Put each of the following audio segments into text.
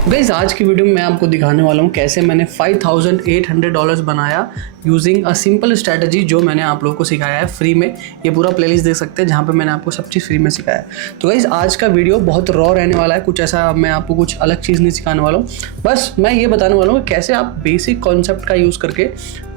Guys आज की video में मैं आपको दिखाने वाला हूँ कैसे मैंने $5,800 बनाया यूजिंग अ सिंपल स्ट्रैटेजी जो मैंने आप लोगों को सिखाया है फ्री में। ये पूरा प्लेलिस्ट देख सकते हैं जहाँ पे मैंने आपको सब चीज़ फ्री में सिखाया है। तो गाइस आज का वीडियो बहुत रॉ रहने वाला है, कुछ ऐसा मैं आपको कुछ अलग चीज़ नहीं सिखाने वाला हूँ। बस मैं ये बताने वाला हूँ कि कैसे आप बेसिक कॉन्सेप्ट का यूज़ करके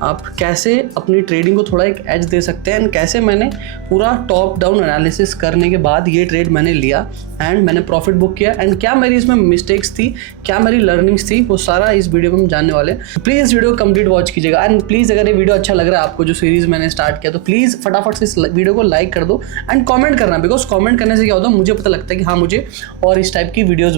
आप कैसे अपनी ट्रेडिंग को थोड़ा एक एज दे सकते हैं एंड कैसे मैंने पूरा टॉप डाउन एनालिसिस करने के बाद ये ट्रेड मैंने लिया एंड मैंने प्रॉफिट बुक किया एंड क्या मेरी इसमें मिस्टेक्स थी, क्या मेरी लर्निंग्स थी, वो सारा इस वीडियो में हम जानने वाले हैं। प्लीज़ इस वीडियो को कंप्लीट वॉच कीजिएगा एंड प्लीज़ अगर ये वीडियो अच्छा लग रहा है आपको, जो सीरीज़ मैंने स्टार्ट किया, तो प्लीज़ फटाफट से इस वीडियो को लाइक कर दो एंड कमेंट करना, बिकॉज कमेंट करने से क्या होता है मुझे पता लगता है कि हाँ मुझे और इस टाइप की वीडियोज़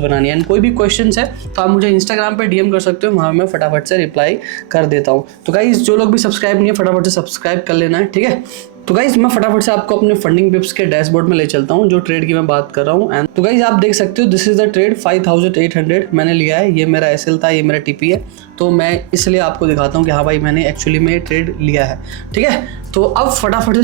बनानी है। एंड कोई भी क्वेश्चन है तो आप मुझे इंस्टाग्राम पर DM कर सकते हो, वहाँ मैं फटाफट से रिप्लाई कर देता हूँ। तो गाइस जो लोग भी सब्सक्राइब नहीं है फटाफट से सब्सक्राइब कर लेना है, ठीक है। तो गाइज मैं फटाफट से आपको अपने फंडिंग पिप्स के डैशबोर्ड में ले चलता हूँ जो ट्रेड की मैं बात कर रहा हूँ। एंड तो गाइज आप देख सकते हो दिस इज द ट्रेड 5800 मैंने लिया है। ये मेरा SL था, ये मेरा TP है। तो मैं इसलिए आपको दिखाता हूँ कि हाँ भाई मैंने एक्चुअली में ट्रेड लिया है, ठीक है। तो अब फटाफट से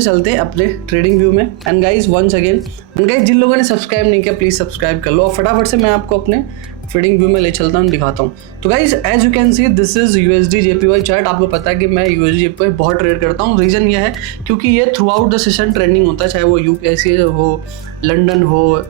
चलते हैं अपने ट्रेडिंग व्यू में। And guys once again guys जिन लोगों ने सब्सक्राइब नहीं किया प्लीज सब्सक्राइब कर लो और फटाफट से मैं आपको अपने ट्रेडिंग व्यू में ले चलता हूँ, दिखाता हूँ। तो guys as you can see this is USD JPY chart. आपको पता है कि मैं USD JPY बहुत ट्रेड करता हूँ। रीज़न ये है क्योंकि ये through out the session trending होता है, चाहे वो USA हो, लंदन हो,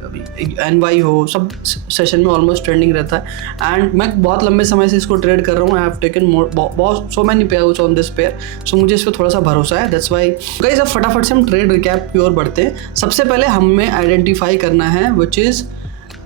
NY हो, सब सेशन में ऑलमोस्ट ट्रेंडिंग रहता है। एंड मैं बहुत लंबे समय से इसको ट्रेड कर रहा हूँ। आई हैव टेकन बहुत so many pairs on this pair, so मुझे इस पर थोड़ा सा भरोसा है, दैट्स वाई। गाइस अब फटाफट से हम ट्रेड रिकैप की ओर बढ़ते हैं। सबसे पहले हमें आइडेंटिफाई करना है विच इज़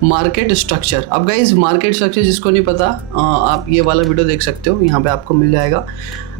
मार्केट स्ट्रक्चर। अब गाइज मार्केट स्ट्रक्चर जिसको नहीं पता आप ये वाला वीडियो देख सकते हो, यहाँ पे आपको मिल जाएगा।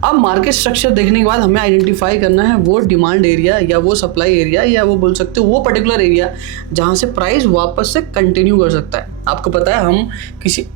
अब मार्केट स्ट्रक्चर देखने के बाद हमें आइडेंटिफाई करना है वो डिमांड एरिया या वो सप्लाई एरिया या वो बोल सकते हो वो पर्टिकुलर एरिया जहाँ से प्राइस वापस से कंटिन्यू कर सकता है। आपको पता है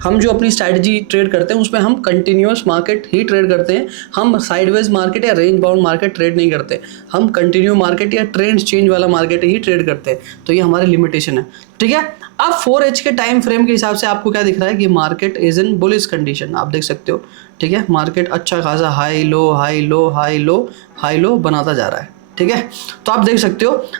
हम जो अपनी स्ट्रैटेजी ट्रेड करते हैं उसमें हम कंटिन्यूअस मार्केट ही ट्रेड करते हैं। हम साइडवेज मार्केट या रेंज बाउंड मार्केट ट्रेड नहीं करते, हम कंटिन्यू मार्केट या ट्रेंड चेंज वाला मार्केट ही ट्रेड करते हैं। तो ये हमारी लिमिटेशन है, ठीक है। अब 4H के टाइम फ्रेम के हिसाब से आपको क्या दिख रहा है कि market is in bullish condition, आप देख सकते हो, ठीक है। मार्केट अच्छा खासा high low high low high low high low बनाता जा रहा है, ठीक है। तो आप देख सकते हो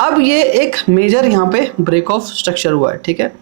अब ये एक मेजर यहाँ पे ब्रेक ऑफ स्ट्रक्चर हुआ है, ठीक है।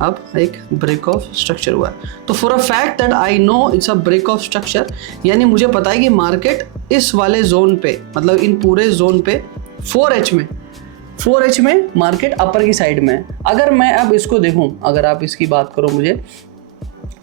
अब एक ब्रेक ऑफ स्ट्रक्चर हुआ है तो for a fact that I know it's a break of structure, यानी मुझे पता है कि मार्केट इस वाले जोन पे, मतलब इन पूरे जोन पे 4H में मार्केट अपर की साइड में है। अगर मैं अब इसको देखूं, अगर आप इसकी बात करो मुझे,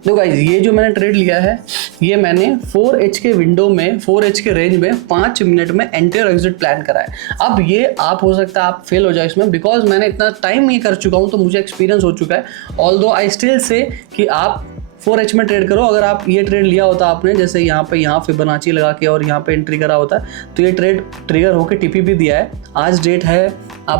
तो गाइज ये जो मैंने ट्रेड लिया है ये मैंने 4H के विंडो में 4H के रेंज में 5 मिनट में एंट्री और एग्जिट प्लान करा है। अब ये आप हो सकता है आप फेल हो जाए इसमें, बिकॉज मैंने इतना टाइम ये कर चुका हूँ तो मुझे एक्सपीरियंस हो चुका है। ऑल्दो आई स्टिल से कि आप 4H में ट्रेड करो। अगर आप ये ट्रेड लिया होता आपने, जैसे यहाँ फिबोनाची लगा के और यहाँ पे एंट्री करा होता तो ये ट्रेड ट्रिगर होकर TP भी दिया है। आज डेट है, आप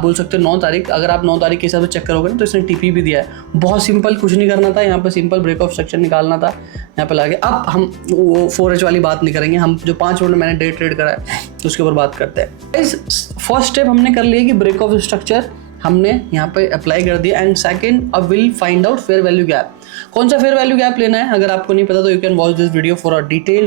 बोल सकते हो 9 तारीख, अगर आप 9 तारीख के हिसाब से चेक करोगे ना तो इसने TP भी दिया है। बहुत सिंपल, कुछ नहीं करना था, यहाँ पे सिंपल ब्रेक ऑफ स्ट्रक्चर निकालना था यहाँ पे लाके। अब हम वो 4H वाली बात नहीं करेंगे, हम जो 5 मिनट मैंने डे ट्रेड करा है उसके ऊपर बात करते हैं। इस फर्स्ट स्टेप हमने कर लिया कि ब्रेक ऑफ स्ट्रक्चर हमने यहाँ पे अप्लाई कर दिया एंड सेकंड अब will find out fair value gap. कौन सा फेयर वैल्यू गैप लेना है अगर आपको नहीं पता तो you can watch this video for a detail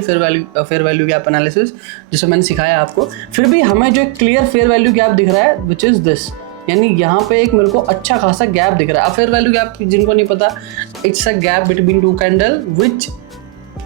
fair value gap analysis जिसे मैंने सिखाया आपको। फिर भी हमें जो क्लियर फेयर वैल्यू गैप दिख रहा है विच इज दिस, यानी यहाँ पे एक मेरे को अच्छा खासा गैप दिख रहा है। फेयर वैल्यू गैप जिनको नहीं पता, it's a gap between 2 candle which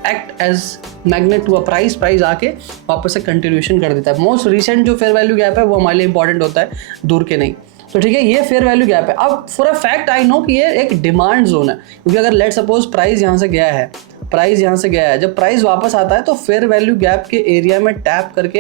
act as magnet to a price आके वापस से कंटिन्यूएशन कर देता है। मोस्ट रिसेंट जो फेयर वैल्यू गैप है वो हमारे लिए इंपॉर्टेंट होता है, दूर के नहीं। तो ठीक है, ये फेयर वैल्यू गैप है। अब for a fact I know कि ये एक डिमांड जोन है, क्योंकि अगर लेट सपोज प्राइस यहाँ से गया है, जब प्राइस वापस आता है तो फेयर वैल्यू गैप के एरिया में टैप करके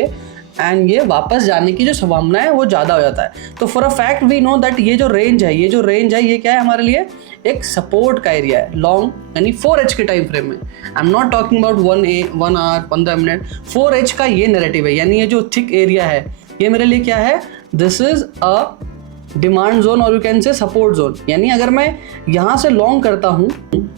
एंड ये वापस जाने की जो संभावना है वो ज़्यादा हो जाता है। तो for a fact we know that ये जो रेंज है ये क्या है हमारे लिए, एक सपोर्ट का एरिया है लॉन्ग, यानी 4H के टाइम फ्रेम में। I am not talking about 1 hour 15 minute, 4H का ये नैरेटिव है, यानी ये जो थिक एरिया है ये मेरे लिए क्या है, this is a demand zone और you can say support zone. यानी अगर मैं यहाँ से लॉन्ग करता हूँ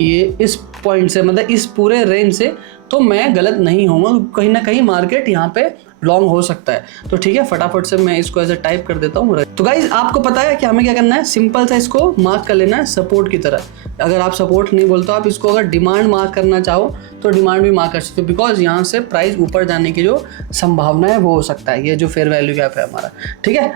ये इस पॉइंट से, मतलब इस पूरे रेंज से, तो मैं गलत नहीं होऊंगा, कहीं ना कहीं मार्केट यहाँ पे लॉन्ग हो सकता है। तो ठीक है, फटाफट से मैं इसको ऐसे टाइप कर देता हूँ। तो गाइज आपको पता है कि हमें क्या करना है, सिंपल सा इसको मार्क कर लेना है सपोर्ट की तरह। अगर आप सपोर्ट नहीं बोलते आप इसको अगर डिमांड मार्क करना चाहो तो डिमांड भी मार्क कर सकते हो, बिकॉज यहाँ से प्राइस ऊपर जाने की जो संभावना है वो हो सकता है। ये जो फेयर वैल्यू गैप है हमारा, ठीक है।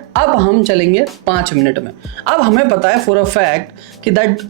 अब हम चलेंगे 5 मिनट में। अब हमें पता है फॉर अ फैक्ट कि दैट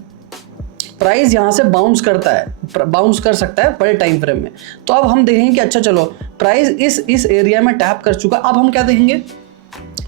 प्राइस यहाँ से बाउंस करता है, बाउंस कर सकता है बड़े टाइम फ्रेम में। तो अब हम देखेंगे कि अच्छा चलो प्राइस इस एरिया में टैप कर चुका। अब हम क्या देखेंगे,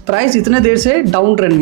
प्राइस इतने देर से डाउन ट्रेंड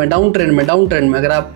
में अगर आप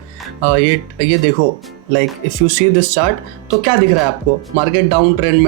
ये देखो, like if you see this chart, तो क्या दिख रहा है आपको, मार्केट डाउन ट्रेंड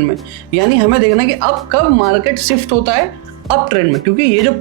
में। यानी हमें देखना है कि अब कब मार्केट शिफ्ट होता है अप ट्रेंड में, क्योंकि ये जो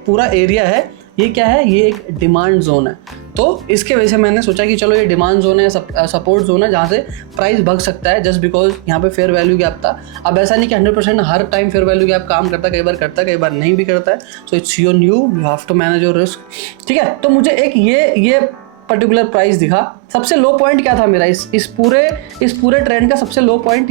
पूरा एरिया है ये क्या है, ये एक डिमांड जोन है। तो इसके वजह से मैंने सोचा कि चलो ये डिमांड जोन है, सपोर्ट जोन है, जहाँ से प्राइस भग सकता है, जस्ट बिकॉज यहाँ पे फेयर वैल्यू गैप था। अब ऐसा नहीं कि 100% हर टाइम फेयर वैल्यू गैप काम करता है, कई बार करता है, कई बार नहीं भी करता है। So it's your you have to manage your risk, ठीक है। तो मुझे एक ये पर्टिकुलर प्राइस दिखा। सबसे लो पॉइंट क्या था मेरा, इस पूरे ट्रेंड का सबसे लो पॉइंट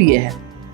ये है,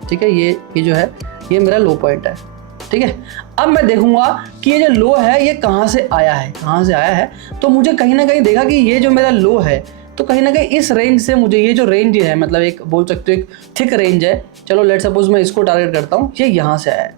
ठीक है। ये जो है ये मेरा लो पॉइंट है, ठीक है। अब मैं देखूंगा कि ये जो लो है ये कहाँ से आया है, तो मुझे कहीं ना कहीं देखा कि ये जो मेरा लो है, तो कहीं ना कहीं इस रेंज से मुझे ये जो रेंज है, मतलब एक बोल सकते हो एक थिक रेंज है, चलो लेट सपोज मैं इसको टारगेट करता हूँ, ये यहाँ से आया है,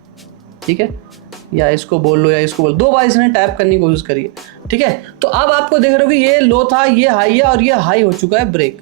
ठीक है, या इसको बोल लो या इसको बोल, 2 बार इसने टैप करने की कोशिश करी है, ठीक है। तो अब आपको देख रहे हो कि ये लो था, ये हाई है, और ये हाई हो चुका है ब्रेक,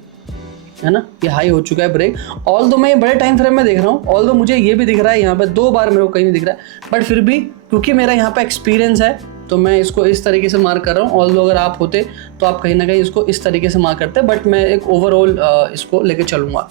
है ना, ये हाई हो चुका है ब्रेक। ऑल दो मैं ये बड़े टाइम फ्रेम में देख रहा हूँ, ऑल दो मुझे ये भी दिख रहा है यहाँ पे 2 बार मेरे को कहीं नहीं दिख रहा है, बट फिर भी क्योंकि मेरा यहाँ पे एक्सपीरियंस है तो मैं इसको इस तरीके से मार्क कर रहा हूँ। ऑल दो अगर आप होते तो आप कहीं ना कहीं इसको इस तरीके से मार्क करते, बट मैं एक ओवरऑल इसको लेके चलूँगा।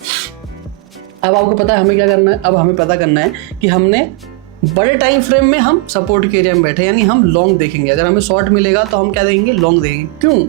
अब आपको पता है हमें क्या करना है, अब हमें पता करना है कि हमने बड़े टाइम फ्रेम में हम सपोर्ट के एरिया में बैठे, यानी हम लॉन्ग देखेंगे। अगर हमें शॉर्ट मिलेगा तो हम क्या देखेंगे, लॉन्ग देखेंगे। क्यों?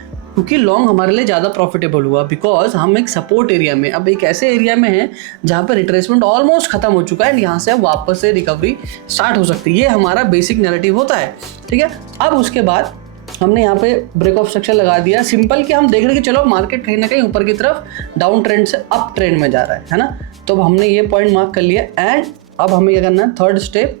क्योंकि लॉन्ग हमारे लिए ज़्यादा प्रॉफिटेबल हुआ, बिकॉज हम एक सपोर्ट एरिया में, अब एक ऐसे एरिया में हैं जहाँ पर रिट्रेसमेंट ऑलमोस्ट खत्म हो चुका है एंड यहाँ से वापस से रिकवरी स्टार्ट हो सकती है। ये हमारा बेसिक नैरेटिव होता है, ठीक है। अब उसके बाद हमने यहाँ पे ब्रेक ऑफ स्ट्रक्चर लगा दिया, सिंपल कि हम देख रहे हैं कि चलो मार्केट कहीं ना कहीं ऊपर की तरफ डाउन ट्रेंड से अप ट्रेंड में जा रहा है ना। तो अब हमने ये पॉइंट मार्क कर लिया एंड अब हमें क्या करना है, थर्ड स्टेप,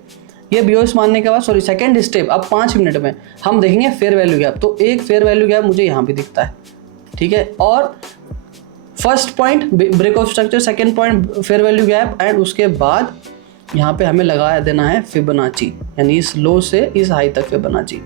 ये बीओएस मानने के बाद सेकंड स्टेप, अब 5 मिनट में हम देखेंगे फेयर वैल्यू गैप। तो एक फेयर वैल्यू गैप मुझे यहाँ भी दिखता है, ठीक है। और first point break of structure, second point fair value gap, and उसके बाद यहाँ पे हमें लगा देना है फिबोनाची, यानी इस लो से इस हाई तक फिबोनाची,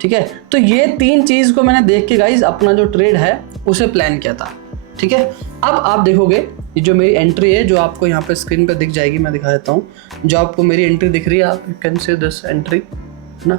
ठीक है। तो ये 3 चीज़ को मैंने देख के गाइज अपना जो ट्रेड है उसे प्लान किया था, ठीक है। अब आप देखोगे ये जो मेरी एंट्री है, जो आपको यहाँ पे स्क्रीन पे दिख जाएगी, मैं दिखा देता हूँ। जो आपको मेरी एंट्री दिख रही है, आप कैन सी दिस एंट्री, है ना।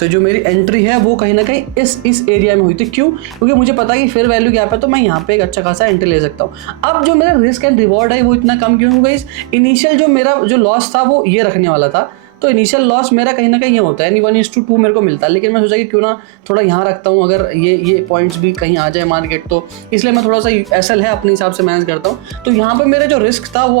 तो जो मेरी एंट्री है वो कहीं ना कहीं इस एरिया में हुई थी। क्यों? क्योंकि मुझे पता है कि फेयर वैल्यू गैप है, तो मैं यहाँ पे एक अच्छा खासा एंट्री ले सकता हूँ। अब जो मेरा रिस्क एंड रिवॉर्ड है वो इतना कम क्यों होगा? इस इनिशियल जो मेरा जो लॉस था वो ये रखने वाला था, तो इनिशियल लॉस मेरा कहीं ना कहीं ये होता है, यानी 1:2 मेरे को मिलता है। लेकिन मैं सोचा कि क्यों ना थोड़ा यहाँ रखता हूँ, अगर ये पॉइंट्स भी कहीं आ जाए मार्केट, तो इसलिए मैं थोड़ा सा एसएल है अपने हिसाब से मैनेज करता हूँ। तो यहाँ पे मेरा जो रिस्क था वो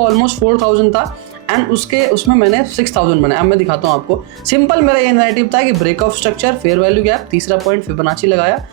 ऑलमोस्ट 4000 था एंड उसमें मैंने 6000 बनाया। अब मैं दिखाता हूँ आपको। सिंपल मेरा ये नैरेटिव था कि break of structure, fair value gap, तीसरा पॉइंट फिबोनाची लगाया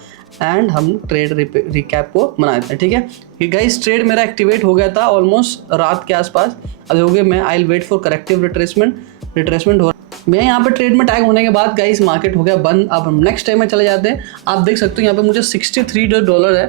एंड हम ट्रेड रिकैप को बना देते हैं, ठीक है। कि गाइस ट्रेड मेरा एक्टिवेट हो गया था ऑलमोस्ट रात के आसपास। अब हो गया मैं I will wait for corrective retracement हो मैं यहाँ पे ट्रेड में टैग होने के बाद गाइस मार्केट हो गया बंद। अब हम नेक्स्ट टाइम में चले जाते हैं। आप देख सकते हो यहाँ पे मुझे $63 है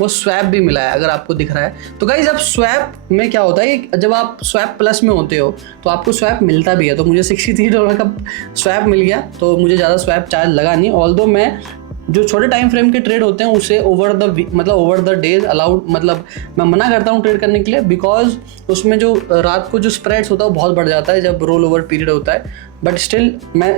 वो स्वैप भी मिला है, अगर आपको दिख रहा है। तो गाइस अब स्वैप में क्या होता है, जब आप स्वैप प्लस में होते हो तो आपको स्वैप मिलता भी है। तो मुझे $63 का स्वैप मिल गया, तो मुझे ज़्यादा स्वैप चार्ज लगा नहीं। ऑल्दो मैं जो छोटे टाइम फ्रेम के ट्रेड होते हैं उसे ओवर द डेज अलाउड, मतलब मैं मना करता हूँ ट्रेड करने के लिए, बिकॉज उसमें जो रात को जो स्प्रेड्स होता है वो बहुत बढ़ जाता है जब रोल ओवर पीरियड होता है। बट स्टिल मैं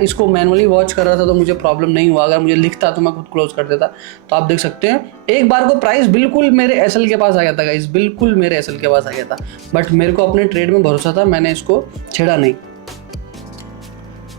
इसको मैनुअली वॉच कर रहा था तो मुझे प्रॉब्लम नहीं हुआ। अगर मुझे लिखता तो मैं खुद क्लोज कर देता। तो आप देख सकते हैं एक बार को प्राइस बिल्कुल मेरे एसएल के पास आ गया था गाइस, बिल्कुल मेरे एसएल के पास आ गया था। बट मेरे को अपने ट्रेड में भरोसा था, मैंने इसको छेड़ा नहीं,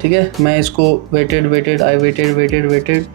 ठीक है। मैं इसको वेटेड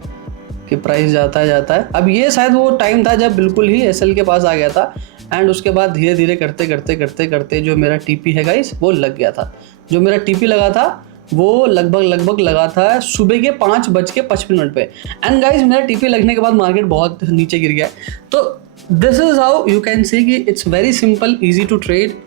कि प्राइस जाता है। अब ये शायद वो टाइम था जब बिल्कुल ही एसएल के पास आ गया था एंड उसके बाद धीरे धीरे करते जो मेरा टीपी है गाइस वो लग गया था। जो मेरा टीपी लगा था वो लगभग लगा था सुबह के 5:55 पे एंड गाइस मेरा टीपी लगने के बाद मार्केट बहुत नीचे गिर गया। तो this is how you can see कि it's very simple, easy to trade.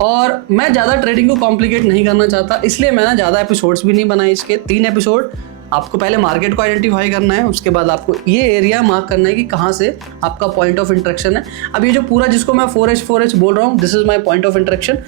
और मैं ज़्यादा ट्रेडिंग को कॉम्प्लिकेट नहीं करना चाहता, इसलिए मैंने ज़्यादा एपिसोड्स भी नहीं बनाए इसके। 3 एपिसोड। आपको पहले मार्केट को आइडेंटिफाई करना है, उसके बाद आपको ये एरिया मार्क करना है कि कहाँ से आपका पॉइंट ऑफ इंटरेक्शन है। अब ये जो पूरा जिसको मैं 4H बोल रहा हूँ, this is my point of interaction.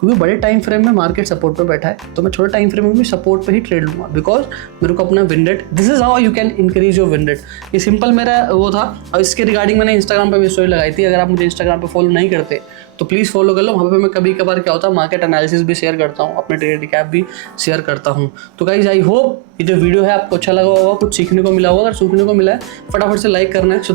क्योंकि बड़े टाइम फ्रेम में मार्केट सपोर्ट पे बैठा है, तो मैं छोटे टाइम फ्रेम में भी सपोर्ट पे ही ट्रेड लूँगा, बिकॉज मेरे को अपना win rate, this is how you can increase your win rate. ये सिंपल मेरा वो था। और इसके रिगार्डिंग मैंने इंस्टाग्राम पे भी स्टोरी लगाई थी। अगर आप मुझे इंस्टाग्राम पे फॉलो नहीं करते तो प्लीज़ फॉलो कर लो। वहाँ पे मैं कभी कभार क्या होता है मार्केट एनालिसिस भी शेयर करता हूँ, अपने ट्रेड रिकैप भी शेयर करता हूँ। तो गाइज आई होप ये जो वीडियो है आपको अच्छा लगा होगा, कुछ सीखने को मिला होगा। अगर सीखने को मिला है फटाफट से लाइक करना है, सो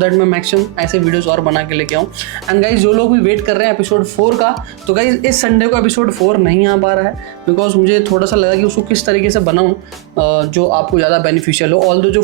दैट मैं मैक्सिमम ऐसे वीडियोस और बना के लेके आऊँ। एंड गाइज जो लोग भी वेट कर रहे हैं एपिसोड 4 का, तो गाइज इस संडे को एपिसोड 4 नहीं आ पा रहा है, बिकॉज मुझे थोड़ा सा लगा कि उसको किस तरीके से बनाऊँ जो आपको ज़्यादा बेनिफिशियल हो। ऑल्दो जो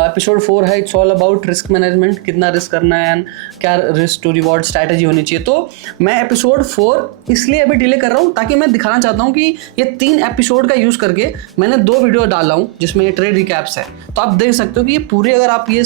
एपिसोड 4 है, it's all about risk management, कितना रिस्क करना है एंड क्या रिस्क टू रिवॉर्ड स्ट्रैटेजी होनी चाहिए। तो मैं एपिसोड 4 इसलिए अभी डिले कर रहा हूँ ताकि मैं दिखाना चाहता हूँ कि ये 3 एपिसोड का यूज़ करके मैंने 2 वीडियो डाला हूँ जिसमें ये ट्रेड रिकैप्स है। तो आप देख सकते हो कि ये पूरे, अगर आप ये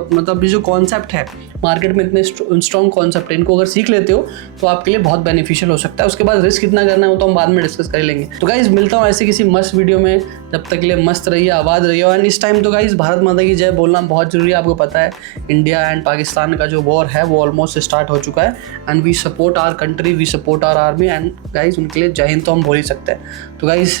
मतलब ये जो कॉन्सेप्ट है मार्केट में, इतने स्ट्रॉन्ग कॉन्सेप्ट है, इनको अगर सीख लेते हो तो आपके लिए बहुत बेनिफिशियल हो सकता है। उसके बाद रिस्क कितना करना है वो तो हम बाद में डिस्कस कर लेंगे। तो गाइज मिलता हूँ ऐसे किसी मस्त वीडियो में, जब तक के लिए मस्त रहिए, आबाद रहिए। एंड इस टाइम तो गाइज भारत माता की जय बोलना बहुत जरूरी है। आपको पता है इंडिया एंड पाकिस्तान का जो वॉर है वो ऑलमोस्ट स्टार्ट हो चुका है। And we support our country, we support our army, and guys उनके लिए जय हिंद तो हम बोल ही सकते हैं। तो guys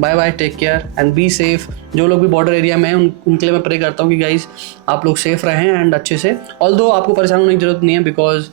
bye bye, take care and be safe. जो लोग भी बॉर्डर एरिया में हैं उनके लिए मैं प्रे करता हूँ कि गाइज आप लोग सेफ रहें एंड अच्छे से। ऑल्दो आपको परेशान होने की जरूरत नहीं है, बिकॉज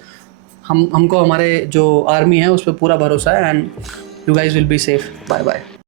हमको हमारे जो आर्मी है उस पर पूरा भरोसा है। And you guys will be safe. Bye bye.